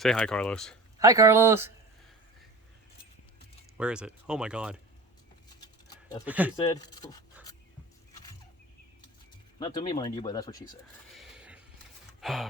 Say hi, Carlos. Hi, Carlos. Where is it? Oh my God. That's what she said. Not to me, mind you, but that's what she said.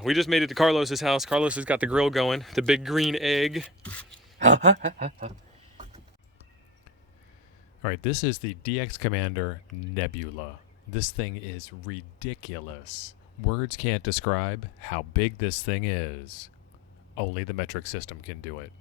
We just made it to Carlos's house. Carlos has got the grill going. The big green egg. All right, this is the DX Commander Nebula. This thing is ridiculous. Words can't describe how big this thing is. Only the metric system can do it.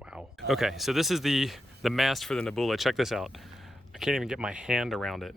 Wow. Okay, so this is the mast for the Nebula. Check this out. I can't even get my hand around it.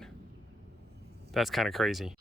That's kind of crazy.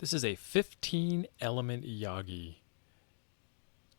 This is a 15 element Yagi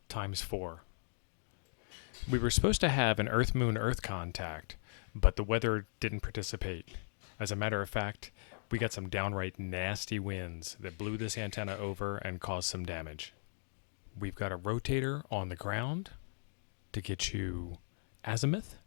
times 4. We were supposed to have an Earth-Moon-Earth contact, but the weather didn't participate. As a matter of fact, we got some downright nasty winds that blew this antenna over and caused some damage. We've got a rotator on the ground to get you azimuth,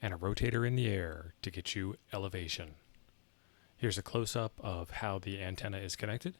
and a rotator in the air to get you elevation. Here's a close-up of how the antenna is connected.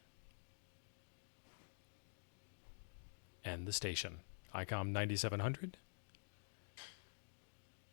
And the station. ICOM 9700,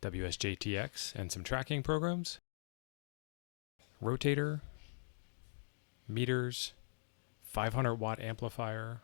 WSJTX, and some tracking programs. Rotator, meters, 500 watt amplifier.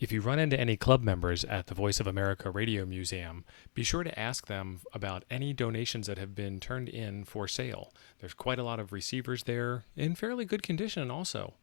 If you run into any club members at the Voice of America Radio Museum, be sure to ask them about any donations that have been turned in for sale. There's quite a lot of receivers there in fairly good condition also.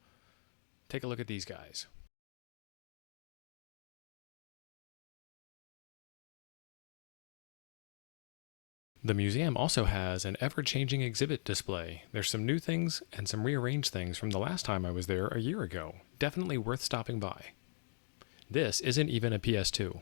Take a look at these guys. The museum also has an ever-changing exhibit display. There's some new things and some rearranged things from the last time I was there a year ago. Definitely worth stopping by. This isn't even a PS2.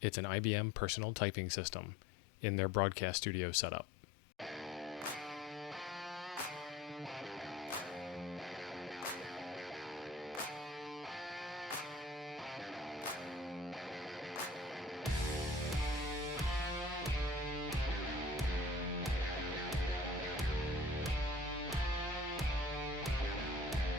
It's an IBM personal typing system in their broadcast studio setup.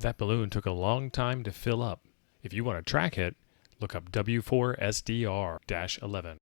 That balloon took a long time to fill up. If you want to track it, look up W4SDR-11.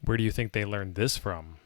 Where do you think they learned this from?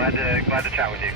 Glad to chat with you.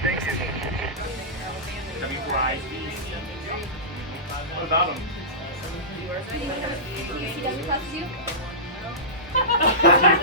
Thank you. What about him?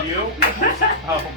You? Oh.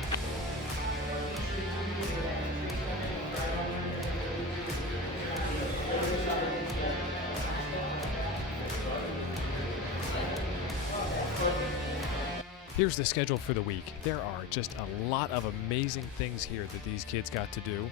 Here's the schedule for the week. There are just a lot of amazing things here that these kids got to do,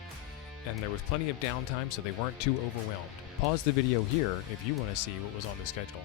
and there was plenty of downtime so they weren't too overwhelmed. Pause the video here if you want to see what was on the schedule.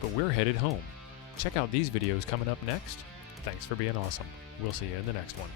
But we're headed home. Check out these videos coming up next. Thanks for being awesome. We'll see you in the next one.